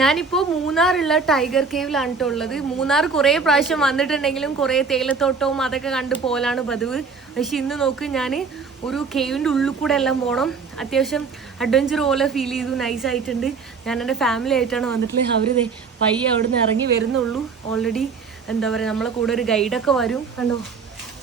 ഞാനിപ്പോൾ മൂന്നാറുള്ള ടൈഗർ കേവിലാണ് കേട്ടോ ഉള്ളത്. മൂന്നാർ കുറേ പ്രാവശ്യം വന്നിട്ടുണ്ടെങ്കിലും കുറേ തേയിലത്തോട്ടവും അതൊക്കെ കണ്ട് പോലാണ് പതിവ്. പക്ഷെ ഇന്ന് നോക്ക്, ഞാൻ ഒരു കേവിൻ്റെ ഉള്ളിൽ കൂടെ എല്ലാം പോകണം. അത്യാവശ്യം അഡ്വഞ്ചർ പോലെ ഫീൽ ചെയ്തു, നൈസായിട്ടുണ്ട്. ഞാൻ എൻ്റെ ഫാമിലി ആയിട്ടാണ് വന്നിട്ടുള്ളത്. അവർ പയ്യെ അവിടെ നിന്ന് ഇറങ്ങി വരുന്നുള്ളൂ. ഓൾറെഡി എന്താ പറയുക, നമ്മളെ കൂടെ ഒരു ഗൈഡൊക്കെ വരും. കണ്ടോ,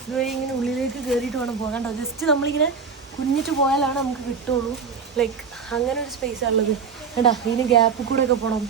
ഇതുവഴി ഇങ്ങനെ ഉള്ളിലേക്ക് കയറിയിട്ട് വേണം പോകാൻ. കണ്ടോ, ജസ്റ്റ് നമ്മളിങ്ങനെ കുഞ്ഞിട്ട് പോയാലാണ് നമുക്ക് കിട്ടുള്ളൂ. ലൈക്ക് അങ്ങനെ ഒരു സ്പേസാണ് ഉള്ളത്. കേട്ടാ, ഇതിന് ഗ്യാപ്പിൽ കൂടെ ഒക്കെ പോകണം.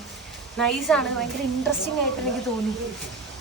നൈസാണ്, ഭയങ്കര ഇൻട്രസ്റ്റിംഗ് ആയിട്ട് എനിക്ക് തോന്നി.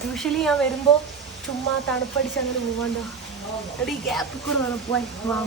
യൂഷ്വലി ഞാൻ വരുമ്പോൾ ചുമ്മാ തണുപ്പടിച്ച് അങ്ങനെ പോകാണ്ടോ, അവിടെ ഈ ഗ്യാപ്പിൽ കൂടെ വേണം പോവാൻ. വാ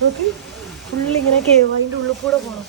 നോക്കി, ഫുള്ളിങ്ങനെ കേവ്, അതിൻ്റെ ഉള്ളിൽ കൂടെ പോകണം.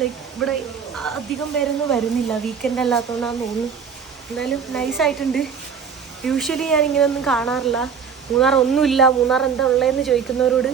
ലൈക്ക് ഇവിടെ അധികം പേരൊന്നും വരുന്നില്ല, വീക്കെൻഡ് അല്ലാത്തതുകൊണ്ടാണെന്ന് തോന്നുന്നു. എന്തായാലും നൈസായിട്ടുണ്ട്. യൂഷ്വലി ഞാൻ ഇങ്ങനെയൊന്നും കാണാറില്ല. മൂന്നാർ ഒന്നുമില്ല, മൂന്നാർ എന്താ ഉള്ളതെന്ന് ചോദിക്കുന്നവരോട്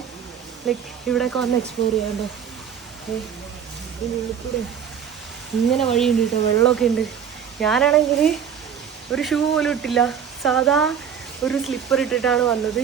ലൈക്ക് ഇവിടെയൊക്കെ വന്ന് എക്സ്പ്ലോർ ചെയ്യാണ്ടോ. ഇതിനുള്ളിൽ കൂടെ ഇങ്ങനെ വഴിയുണ്ട് കേട്ടോ, വെള്ളമൊക്കെ ഉണ്ട്. ഞാനാണെങ്കിൽ ഒരു ഷൂ പോലും ഇട്ടില്ല, സാധാ ഒരു സ്ലിപ്പർ ഇട്ടിട്ടാണ് വന്നത്.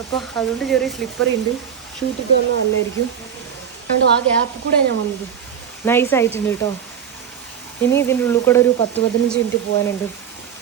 അപ്പോൾ അതുകൊണ്ട് ചെറിയ സ്ലിപ്പർ ഉണ്ട്, ഷൂ ഇട്ടിട്ട് വന്നാൽ നല്ലതായിരിക്കും. അതുകൊണ്ട് ആ ഗ്യാപ്പിൽ കൂടെ ഞാൻ വന്നത്. നൈസായിട്ടുണ്ട് കേട്ടോ. ഇനി ഇതിൻ്റെ ഉള്ളിൽ കൂടെ ഒരു 10-15 മിനിറ്റ് പോകാനുണ്ട്.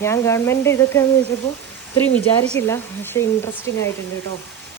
ഞാൻ ഗവൺമെൻറ് ഇതൊക്കെ എന്ന് വെച്ചപ്പോൾ ഇത്രയും വിചാരിച്ചില്ല, പക്ഷേ ഇൻട്രസ്റ്റിംഗ് ആയിട്ടുണ്ട് കേട്ടോ.